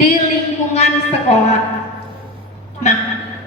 di lingkungan sekolah. Nah,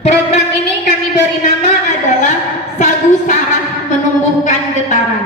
program ini kami beri nama adalah Sagu Sarah Menumbuhkan Getaran.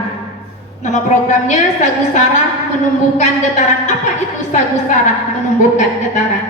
Nama programnya Sagu Sarah Menumbuhkan Getaran. Apa itu Sagu Sarah Menumbuhkan Getaran?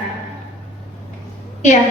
Iya,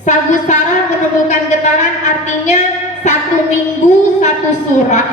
Sagu Sarah Menumbuhkan Getaran artinya 1 minggu 1 surah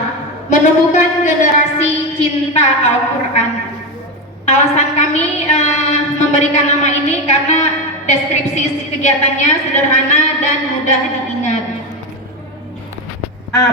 menumbuhkan generasi cinta Al-Quran. Alasan kami memberikan nama ini karena deskripsi kegiatannya sederhana dan mudah diingat.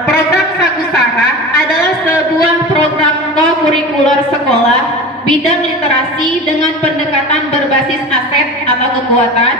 Program Sagu Sarah adalah sebuah program kurikuler sekolah bidang literasi dengan pendekatan berbasis aset atau kekuatan,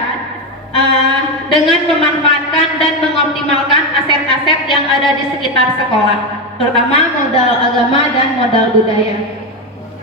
dengan memanfaatkan dan mengoptimalkan aset-aset yang ada di sekitar sekolah, terutama modal agama dan modal budaya.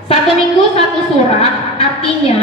1 minggu 1 surah artinya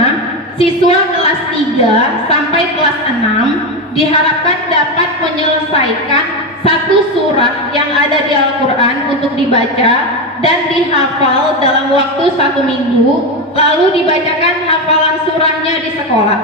siswa kelas 3 sampai kelas 6 diharapkan dapat menyelesaikan 1 surah yang ada di Al-Quran untuk dibaca dan dihafal dalam waktu 1 minggu, lalu dibacakan hafalan surahnya di sekolah.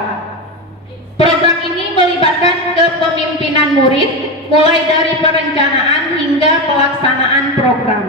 Program ini melibatkan kepemimpinan murid mulai dari perencanaan hingga pelaksanaan program.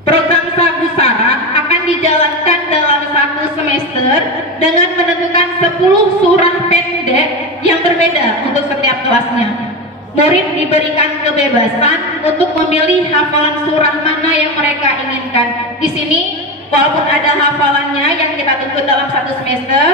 Program Sagu Sarah akan dijalankan dalam 1 semester dengan menentukan 10 surah pendek yang berbeda untuk setiap kelasnya. Murid diberikan kebebasan untuk memilih hafalan surah mana yang mereka inginkan. Di sini walaupun ada hafalannya yang kita tuntut dalam 1 semester,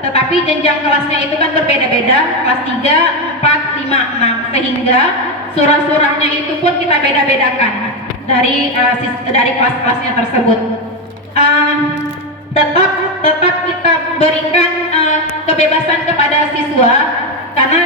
tetapi jenjang kelasnya itu kan berbeda-beda, kelas 3, 4, 5, 6, sehingga surah-surahnya itu pun kita beda-bedakan dari kelas-kelasnya tersebut. Tetap kita berikan kebebasan kepada siswa karena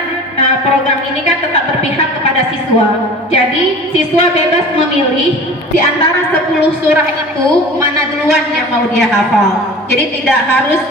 program ini kan tetap berpihak kepada siswa. Jadi siswa bebas memilih di antara 10 surah itu mana duluan yang mau dia hafal. Jadi tidak harus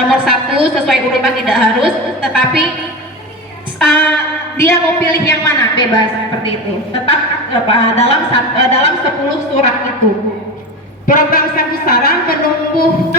nomor 1 sesuai urutan, tidak harus, tetapi dia mau pilih yang mana, bebas seperti itu. Tetap dalam 10 surah itu. Program Sagu Sarah mendukung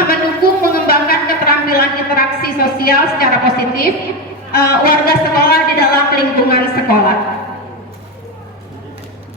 mengembangkan keterampilan interaksi sosial secara positif warga sekolah di dalam lingkungan sekolah.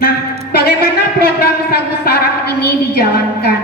Nah, bagaimana program Sagu Sarah ini dijalankan?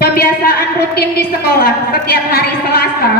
Pembiasaan rutin di sekolah. Setiap hari Selasa,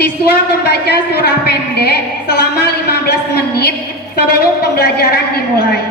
siswa membaca surah pendek selama 15 menit sebelum pembelajaran dimulai.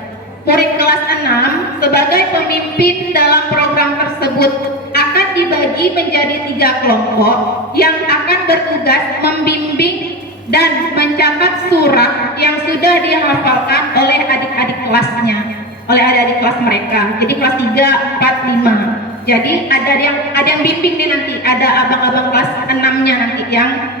Murid kelas 6 sebagai pemimpin dalam program tersebut akan dibagi menjadi 3 kelompok yang akan bertugas membimbing dan mencatat surah yang sudah dihafalkan oleh adik-adik kelasnya, oleh adik-adik kelas mereka. Jadi kelas 3, 4, 5. Jadi ada yang bimbing nih nanti, ada abang-abang kelas 6-nya nanti yang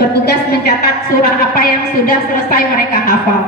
bertugas mencatat surah apa yang sudah selesai mereka hafal.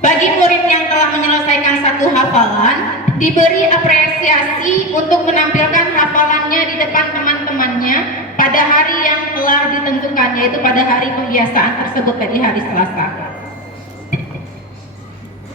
Bagi murid yang telah menyelesaikan 1 hafalan, diberi apresiasi untuk menampilkan hafalannya di depan teman-temannya pada hari yang telah ditentukan, yaitu pada hari pembiasaan tersebut tadi, hari Selasa.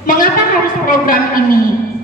Mengapa harus program ini?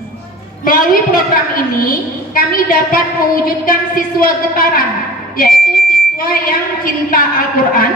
Melalui program ini, kami dapat mewujudkan siswa getaran, yaitu siswa yang cinta Al-Quran,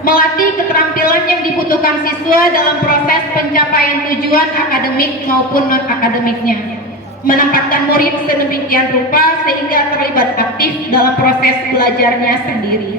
melatih keterampilan yang dibutuhkan siswa dalam proses pencapaian tujuan akademik maupun non-akademiknya, menempatkan murid sedemikian rupa sehingga terlibat aktif dalam proses belajarnya sendiri.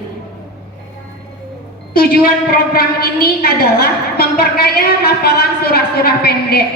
Tujuan program ini adalah memperkaya hafalan surah-surah pendek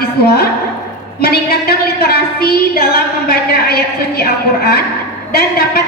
siswa, meningkatkan literasi dalam membaca ayat suci Al-Quran, dan dapat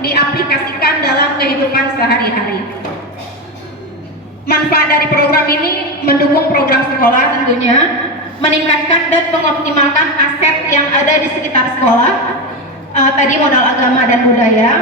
diaplikasikan dalam kehidupan sehari-hari. Manfaat dari program ini mendukung program sekolah tentunya, meningkatkan dan mengoptimalkan aset yang ada di sekitar sekolah, tadi modal agama dan budaya,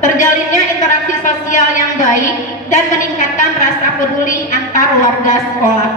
terjalinnya interaksi sosial yang baik, dan meningkatkan rasa peduli antar warga sekolah,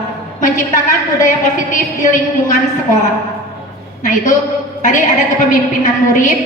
menciptakan budaya positif di lingkungan sekolah. Nah, itu tadi ada kepemimpinan murid,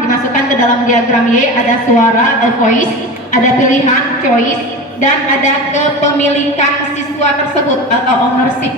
dimasukkan ke dalam diagram Y, ada suara, voice, ada pilihan, choice, dan ada kepemilikan siswa tersebut atau ownership.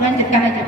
Lanjutkan aja.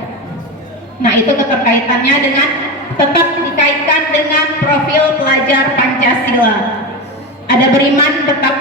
Nah, itu keterkaitannya dengan, tetap dikaitkan dengan profil pelajar Pancasila.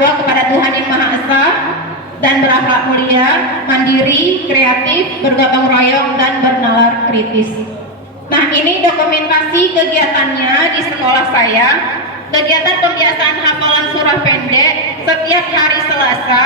bertakwa kepada Tuhan Yang Maha Esa dan berakhlak mulia, mandiri, kreatif, bergotong royong, dan bernalar kritis. Nah, ini dokumentasi kegiatannya di sekolah saya. Kegiatan pembiasaan hafalan surah pendek setiap hari Selasa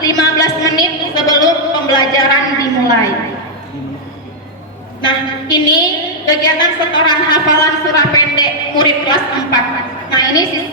15 menit sebelum pembelajaran dimulai. Nah, ini kegiatan setoran hafalan surah pendek murid kelas 4. Nah, ini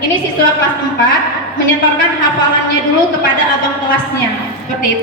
ini siswa kelas 4 menyetorkan hafalannya dulu kepada abang kelasnya, seperti itu.